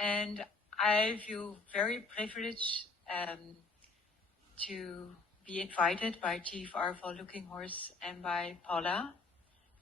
And I feel very privileged to be invited by Chief Arval Looking Horse and by Paula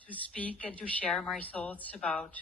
to speak and to share my thoughts about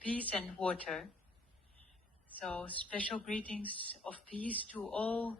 peace and water. So special greetings of peace to all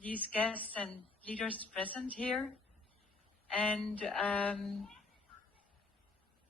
these guests and leaders present here. And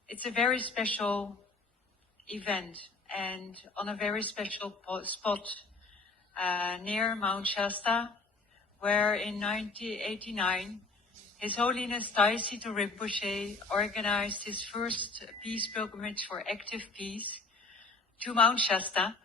it's a very special event and on a very special spot near Mount Shasta, where in 1989 His Holiness Taisito Rinpoche organized his first peace pilgrimage for active peace to Mount Shasta.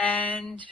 And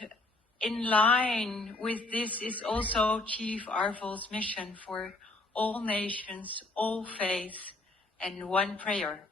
in line with this is also Chief Arval's mission for all nations, all faiths, and one prayer.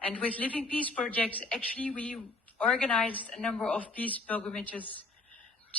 And with Living Peace Projects, actually we organized a number of peace pilgrimages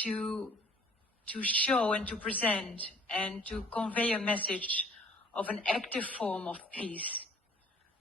to show and to present and to convey a message of an active form of peace.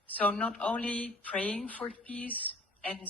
So not only praying for peace and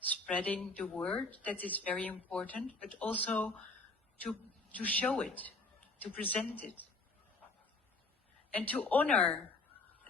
spreading the word, that is very important, but also to show it, to present it. And to honor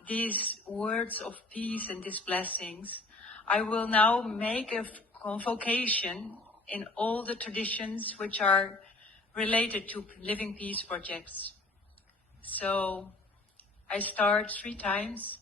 these words of peace and these blessings, I will now make a convocation in all the traditions which are related to Living Peace Projects. So I start 3 times.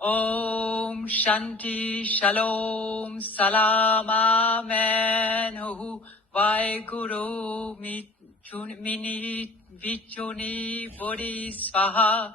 Om Shanti Shalom Salam Amen Hu Vaiguru Mini Vichoni Bodhi Svaha.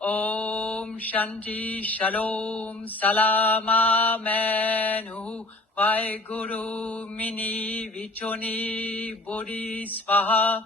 Om Shanti Shalom Salam Amen Hu Vaiguru Mini Vichoni Bodhi Svaha.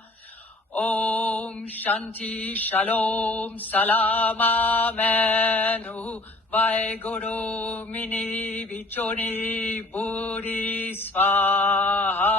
Om Shanti Shalom Salam Amen Hu Vaiguru Mini Vichoni Bodhi Svaha.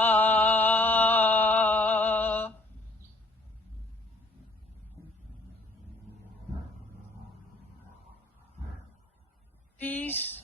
Peace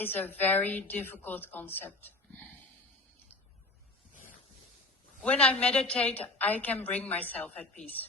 is a very difficult concept. When I meditate, I can bring myself at peace.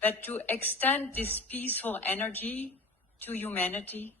But to extend this peaceful energy to humanity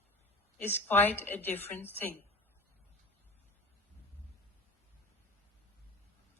is quite a different thing.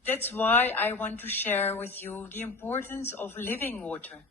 That's why I want to share with you the importance of living water.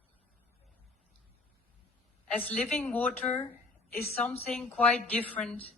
As living water is something quite different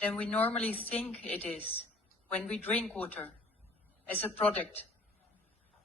than we normally think it is when we drink water as a product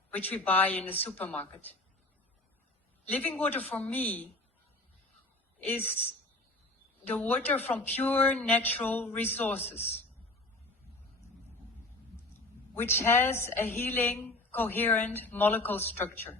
which we buy in the supermarket. Living water for me is the water from pure natural resources, which has a healing, coherent molecule structure,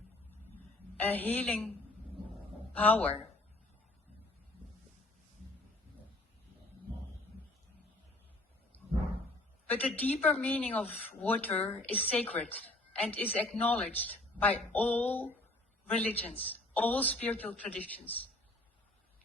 a healing power. But the deeper meaning of water is sacred and is acknowledged by all religions, all spiritual traditions.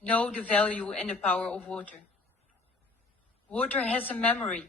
Know the value and the power of water. Water has a memory.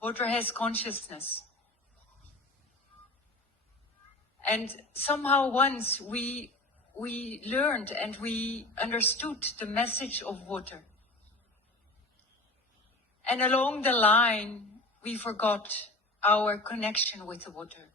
Water has consciousness. And somehow once we learned and we understood the message of water. And along the line, we forgot our connection with the water.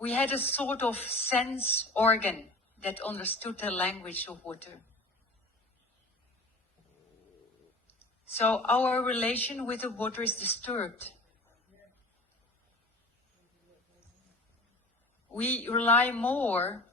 We had a sort of sense organ that understood the language of water. So our relation with the water is disturbed. We rely more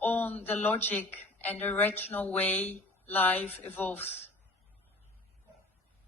on the logic and the rational way life evolves.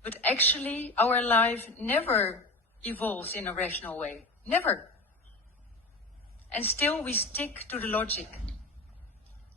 But actually, our life never evolves in a rational way. Never. And still we stick to the logic,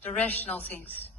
the rational things.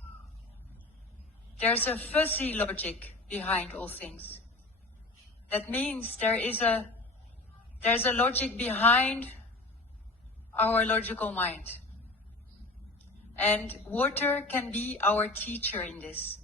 There's a fuzzy logic behind all things. That means there's a logic behind our logical mind. And water can be our teacher in this.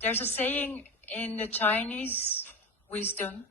There's a saying in the Chinese wisdom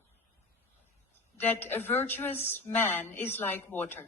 that a virtuous man is like water.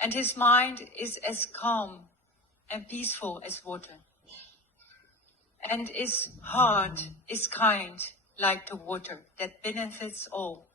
And his mind is as calm and peaceful as water. And his heart is kind like the water that benefits all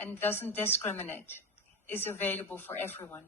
and doesn't discriminate, is available for everyone.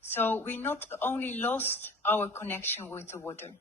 So we not only lost our connection with the water,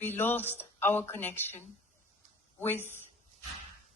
we lost our connection with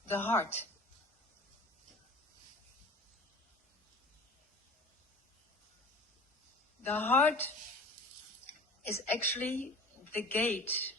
the heart. The heart is actually the gate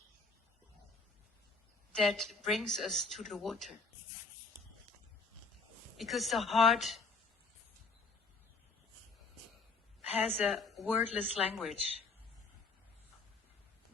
that brings us to the water. Because the heart has a wordless language.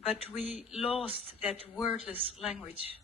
But we lost that wordless language.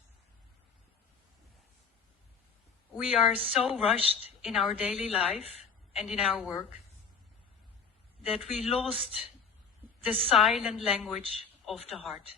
We are so rushed in our daily life and in our work that we lost the silent language of the heart.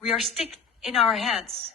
We are stuck in our heads.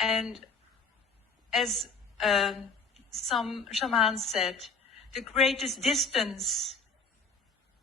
And as some shaman said, the greatest distance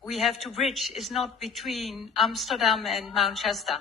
we have to bridge is not between Amsterdam and Mount Shasta.